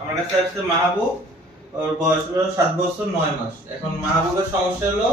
আমার কাছে আসছে মাহবুব, ওর বয়স হলো 7 বছর 9 মাস। এখন মাহবুবের সমস্যা হলো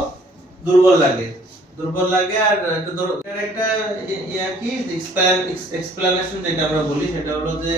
দুর্বল লাগে আর একটা ইয়া কি এক্সপ্লানেশন যেটা আমরা বলি সেটা হলো যে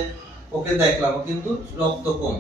ওকে দেখলাম কিন্তু রক্ত কম,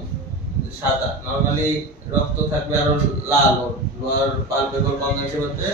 সাদা নরমালি রক্ত থাকবে আরো লাল, ওর লোয়ার পালপেবল কনজাংশন হতে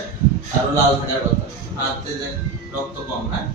আরো লাল থাকার কথা, হাতে যে রক্ত কম। হ্যাঁ,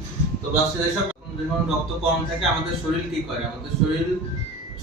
তো বাস এসব যখন রক্ত কম থাকে আমাদের শরীর কি করে, আমাদের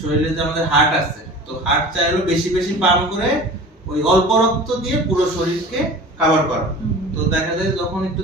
শরীরে যে আমাদের হার্ট আছে, তো হার্ট চাইলো বেশি বেশি পাম্প করে ওই অল্প রক্ত দিয়ে পুরো শরীরকে কভার করা। তো দেখা যায় যখন একটু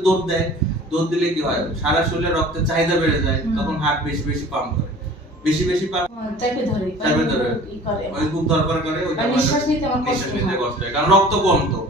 দৌড় দিলে কি হয়, সারা শরীরে রক্তের চাহিদা বেড়ে যায়, তখন হার্ট বেশি বেশি পাম্প করে, বেশি পাম্প চাপে ধরে ওই খুব দরকার করে, ওই নিঃশ্বাস নিতে কষ্ট হয় কারণ রক্ত কম। তো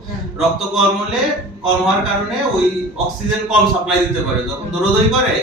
রক্ত কম হলে, কম হওয়ার কারণে ওই অক্সিজেন কম সাপ্লাই দিতে পারে, যখন দৌড়াদৌড়ি করে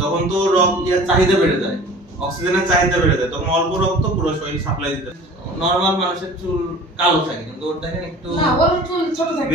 তখন তো রক্তের চাহিদা বেড়ে যায়, অক্সিজেনের চাহিদা বেড়ে যায়, তখন অল্প রক্ত পুরো শরীর সাপ্লাই দিতে। নরমাল মানুষের চুল কালো থাকে কিন্তু ওর দেখেন একটু না, ওর চুল ছোট থাকে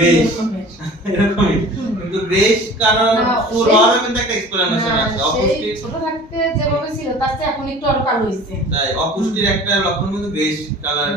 এরকমই কিন্তু গ্রেইশ কারণ চুল হওয়ার কিন্তু একটা এক্সপ্লানেশন আছে। অপুষ্টি ছোট থাকতে যেভাবে ছিল তার চেয়ে এখন একটু আরো কালো হইছে, তাই অপুষ্টির একটা লক্ষণ কিন্তু গ্রেইশ কালার।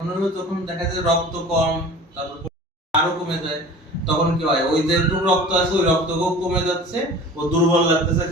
অনুরোধ যখন দেখা যায় রক্ত কম, তারপর আরো কমে যায়, তখন কি হয়, ওই যে রক্ত আছে ওই রক্তও কমে যাচ্ছে, ও দুর্বল লাগতেছে,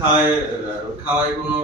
খাওয়ায় কোনো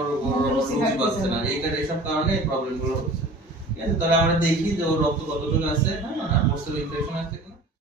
রুচি পাচ্ছে না, এইসব কারণে এই প্রবলেমগুলো হচ্ছে। ঠিক আছে, তাহলে আমরা দেখি যে ওর রক্ত কতটুকু আছে। হ্যাঁ, ইনফেকশন আছে।